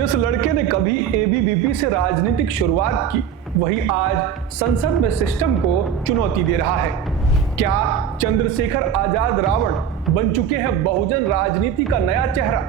जिस लड़के ने कभी एबीवीपी से राजनीतिक शुरुआत की, वही आज संसद में सिस्टम को चुनौती दे रहा है। क्या चंद्रशेखर आजाद रावण बन चुके हैं बहुजन राजनीति का नया चेहरा?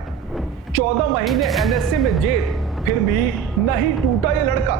14 महीने एनएसए में जेल, फिर भी नहीं टूटा ये लड़का।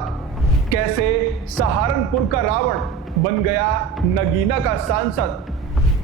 कैसे सहारनपुर का रावण बन गया नगीना का सांसद?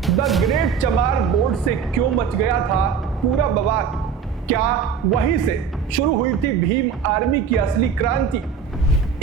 द ग्रेट चमार बोर्ड से क्यों मच गया था पूरा बवाल? क्या वहीं से शुरू हुई थी भीम आर्मी की असली क्रांति?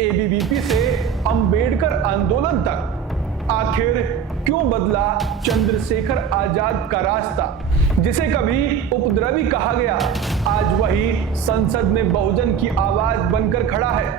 एबीवीपी से अंबेडकर आंदोलन तक आखिर क्यों बदला चंद्रशेखर आजाद का रास्ता? जिसे कभी उपद्रवी कहा गया, आज वही संसद में बहुजन की आवाज बनकर खड़ा है।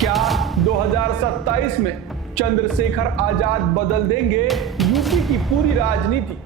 क्या 2027 में चंद्रशेखर आजाद बदल देंगे यूपी की पूरी राजनीति?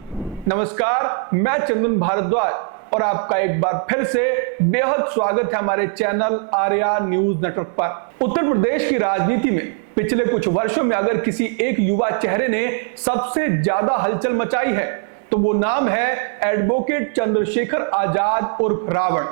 नमस्कार, मैं चंदन भारद्वाज और आपका एक बार फिर से बेहद स्वागत है हमारे चैनल आर्या न्यूज नेटवर्क पर। उत्तर प्रदेश की राजनीति में पिछले कुछ वर्षों में अगर किसी एक युवा चेहरे ने सबसे ज्यादा हलचल मचाई है तो वो नाम है एडवोकेट चंद्रशेखर आजाद उर्फ रावण।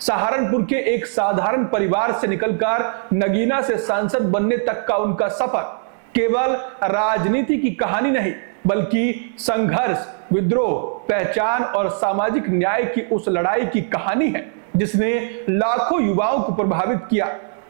सहारनपुर के एक साधारण परिवार से निकलकर नगीना से सांसद बनने तक का उनका सफर केवल राजनीति की कहानी नहीं, बल्कि संघर्ष, विद्रोह, पहचान और सामाजिक न्याय की उस लड़ाई की कहानी है जिसने लाखों युवाओं को प्रभावित किया।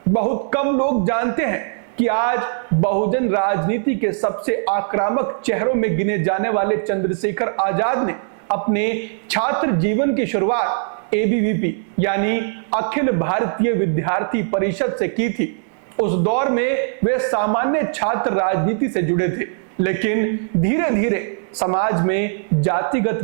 बहुत कम लोग जानते हैं कि आज बहुजन राजनीति के सबसे आक्रामक चेहरों में गिने जाने वाले चंद्रशेखर आजाद ने अपने छात्र जीवन की शुरुआत एबीवीपी यानी अखिल भारतीय विद्यार्थी परिषद से की थी। उस दौर में वे सामान्य छात्र राजनीति से जुड़े थे, लेकिन धीरे धीरे समाज में जातिगत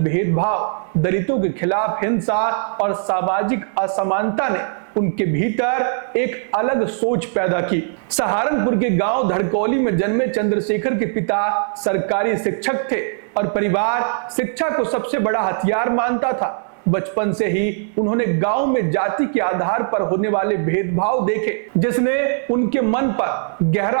भेदभाव, दलितों के खिलाफ हिंसा और सामाजिक असमानता ने उनके भीतर एक अलग सोच पैदा की। सहारनपुर के गांव धड़कौली में जन्मे चंद्रशेखर के पिता सरकारी शिक्षक थे और परिवार शिक्षा को सबसे बड़ा हथियार मानता था। बचपन से ही उन्होंने गांव में जाति के आधार पर होने वाले भेदभाव देखे, जिसने उनके मन पर गहरा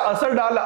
असर डाला।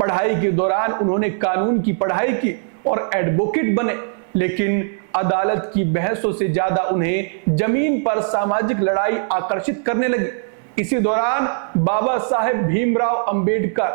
पढ़ाई के दौरान उन्होंने कानून की पढ़ाई की और एडवोकेट बने, लेकिन अदालत की बहसों से ज्यादा उन्हें जमीन पर सामाजिक लड़ाई आकर्षित करने लगी। इसी दौरान बाबा साहेब भीमराव अंबेडकर,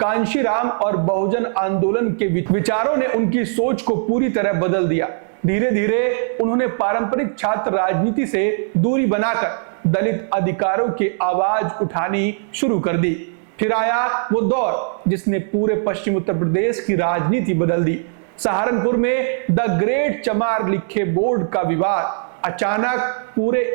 कांशीराम और बहुजन आंदोलन के विचारों ने उनकी सोच को पूरी तरह बदल दिया। धीरे धीरे उन्होंने पारंपरिक छात्र राजनीति से दूरी बनाकर दलित अधिकारों की आवाज उठानी शुरू कर दी। फिर आया वो दौर जिसने पूरे पश्चिम उत्तर प्रदेश की राजनीति बदल दी। सहारनपुर में द ग्रेट चमार लिखे बोर्ड का विवाद अचानक पूरे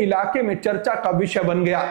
इलाके में चर्चा का विषय बन गया।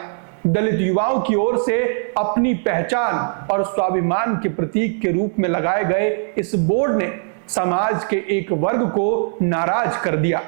दलित युवाओं की ओर से अपनी पहचान और स्वाभिमान के प्रतीक के रूप में लगाए गए इस बोर्ड ने समाज के एक वर्ग को नाराज कर दिया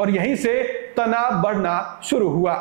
और यहीं से तनाव बढ़ना शुरू हुआ।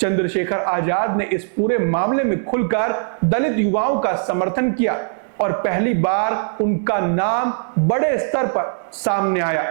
चंद्रशेखर आजाद ने इस पूरे मामले में खुलकर दलित युवाओं का समर्थन किया और पहली बार उनका नाम बड़े स्तर पर सामने आया।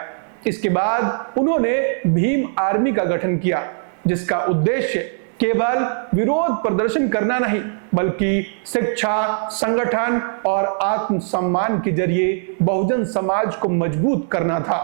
इसके बाद उन्होंने भीम आर्मी का गठन किया, जिसका उद्देश्य केवल विरोध प्रदर्शन करना नहीं, बल्कि शिक्षा, संगठन और आत्मसम्मान के जरिए बहुजन समाज को मजबूत करना था।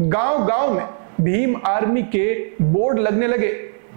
गांव-गांव में भीम आर्मी के बोर्ड लगने लगे,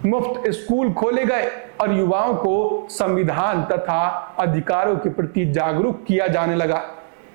मुफ्त स्कूल खोले गए और युवाओं को संविधान तथा अधिकारों के प्रति जागरूक किया जाने लगा।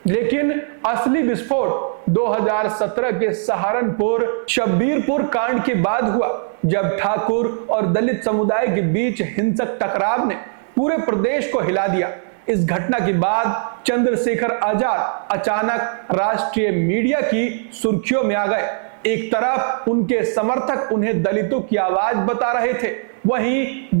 लेकिन असली विस्फोट 2017 के सहारनपुर शब्बीरपुर कांड के बाद हुआ, जब ठाकुर और दलित समुदाय के बीच हिंसक टकराव ने पूरे प्रदेश को हिला दिया। इस घटना के बाद चंद्रशेखर आजाद अचानक राष्ट्रीय मीडिया की सुर्खियों में आ गए। एक तरफ उनके समर्थक उन्हें दलितों की आवाज बता रहे थे, वहीं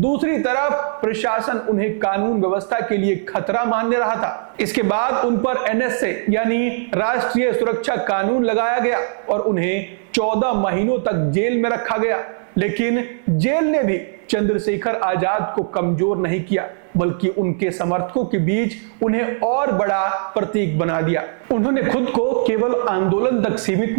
दूसरी तरफ प्रशासन उन्हें कानून व्यवस्था के लिए खतरा मानने रहा था। इसके बाद उन पर एनएसए यानी राष्ट्रीय सुरक्षा कानून लगाया गया और उन्हें 14 महीनों तक जेल में रखा गया। लेकिन जेल ने भी चंद्रशेखर आजाद को कमजोर नहीं किया, बल्कि उनके समर्थकों के बीच उन्हें और बड़ा प्रतीक बना दिया। उन्होंने खुद को केवल आंदोलन तक सीमित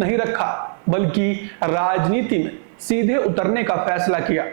नहीं रखा, बल्कि राजनीति में सीधे उतरने का फैसला किया।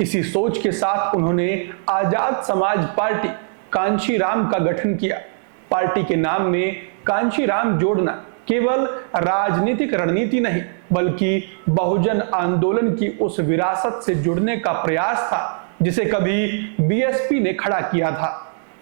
इसी सोच के साथ उन्होंने आजाद समाज पार्टी कांशीराम का गठन किया। पार्टी के नाम में कांशीराम जोड़ना केवल राजनीतिक रणनीति नहीं, बल्कि बहुजन आंदोलन की उस विरासत से जुड़ने का प्रयास था जिसे कभी बीएसपी ने खड़ा किया था।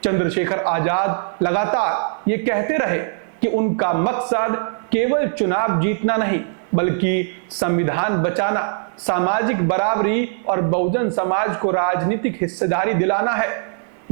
चंद्रशेखर आजाद लगातार ये कहते रहे कि उनका मकसद केवल चुनाव जीतना नहीं बल्कि संविधान बचाना, सामाजिक बराबरी और बहुजन समाज को राजनीतिक हिस्सेदारी दिलाना है।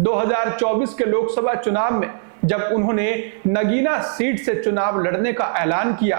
2024 के लोकसभा चुनाव में जब उन्होंने नगीना सीट से चुनाव लड़ने का ऐलान किया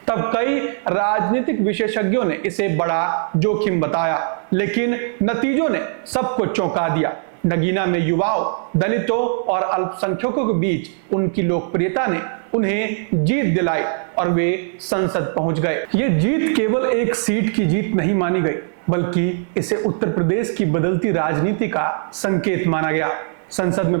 तब कई राजनीतिक विशेषज्ञों ने इसे बड़ा जोखिम बताया, लेकिन नतीजों ने सबको चौंका दिया। नगीना में युवाओं, दलितों और अल्पसंख्यकों के बीच उनकी लोकप्रियता ने उन्हें जीत दिलाई और वे संसद पहुंच गए। ये जीत केवल एक सीट की जीत नहीं मानी गई बल्कि इसे उत्तर प्रदेश की बदलती राजनीति का संकेत माना गया। संसद में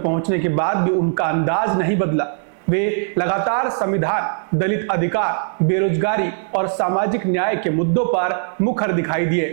पहुंचने के बाद भी उनका अंदाज नहीं बदला। वे लगातार संविधान, दलित अधिकार, बेरोजगारी और सामाजिक न्याय के मुद्दों पर मुखर दिखाई दिए।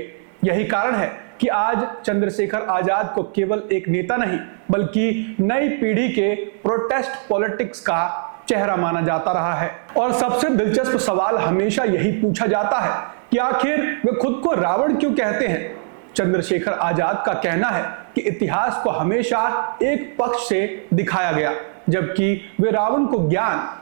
यही कारण है कि आज चंद्रशेखर आजाद को केवल एक नेता नहीं बल्कि नई पीढ़ी के प्रोटेस्ट पॉलिटिक्स का चेहरा माना जाता रहा है। और सबसे दिलचस्प सवाल हमेशा यही पूछा जाता है कि आखिर वे खुद को रावण क्यों कहते हैं। चंद्रशेखर आजाद का कहना है कि इतिहास को हमेशा एक पक्ष से दिखाया गया, जबकि वे रावण को ज्ञान,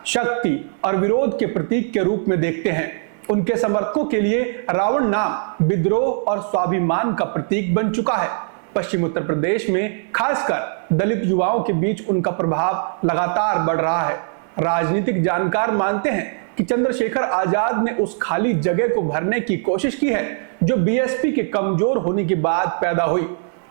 शक्ति और विरोध के प्रतीक के रूप में देखते हैं। उनके समर्थकों के लिए रावण नाम विद्रोह और स्वाभिमान का प्रतीक बन चुका है। पश्चिम उत्तर प्रदेश में खासकर दलित युवाओं के बीच उनका प्रभाव लगातार बढ़ रहा है। राजनीतिक जानकार मानते हैं कि चंद्रशेखर आजाद ने उस खाली जगह को भरने की कोशिश की है जो बीएसपी के कमजोर होने के बाद पैदा हुई।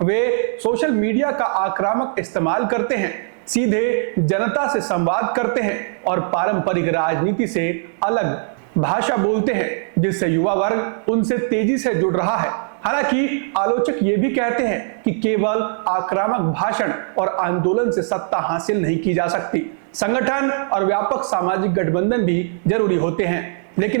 वे सोशल मीडिया का आक्रामक इस्तेमाल करते हैं, सीधे जनता से संवाद करते हैं और पारंपरिक राजनीति से अलग भाषा बोलते हैं, जिससे युवा वर्ग उनसे तेजी से जुड़ रहा है। हालांकि आलोचक ये भी कहते हैं कि केवल आक्रामक भाषण और आंदोलन से सत्ता हासिल नहीं की जा सकती। संगठन और व्यापक सामाजिक गठबंधन भी जरूरी होते हैं। लेकिन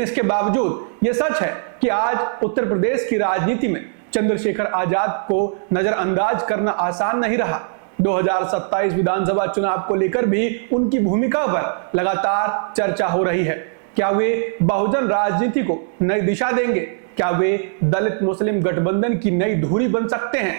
इसके बावजूद ये सच है कि आज उत्तर प्रदेश की राजनीति में चंद्रशेखर आजाद को नजरअंदाज करना आसान नहीं रहा। 2027 विधानसभा चुनाव को लेकर भी उनकी भूमिका पर लगातार चर्चा हो रही है। क्या वे बहुजन राजनीति को नई दिशा देंगे? क्या वे दलित मुस्लिम गठबंधन की नई धुरी बन सकते हैं?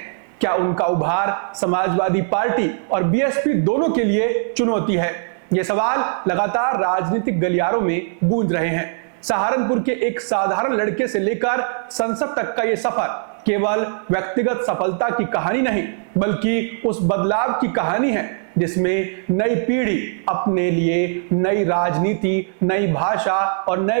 क्या उनका उभार समाजवादी पार्टी और बीएसपी दोनों के लिए चुनौती है? ये सवाल लगातार राजनीतिक गलियारों में गूंज रहे हैं। सहारनपुर के एक साधारण लड़के से लेकर संसद तक का ये सफर केवल व्यक्तिगत सफलता की कहानी नहीं बल्कि उस बदलाव की कहानी है जिसमें नई पीढ़ी अपने लिए नई राजनीति, नई भाषा और नए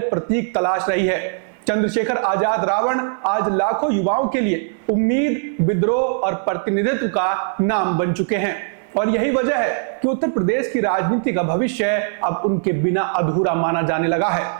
प्रतीक तलाश रही है। चंद्रशेखर आजाद रावण आज लाखों युवाओं के लिए उम्मीद, विद्रोह और प्रतिनिधित्व का नाम बन चुके हैं। और यही वजह है कि उत्तर प्रदेश की राजनीति का भविष्य अब उनके बिना अधूरा माना जाने लगा है।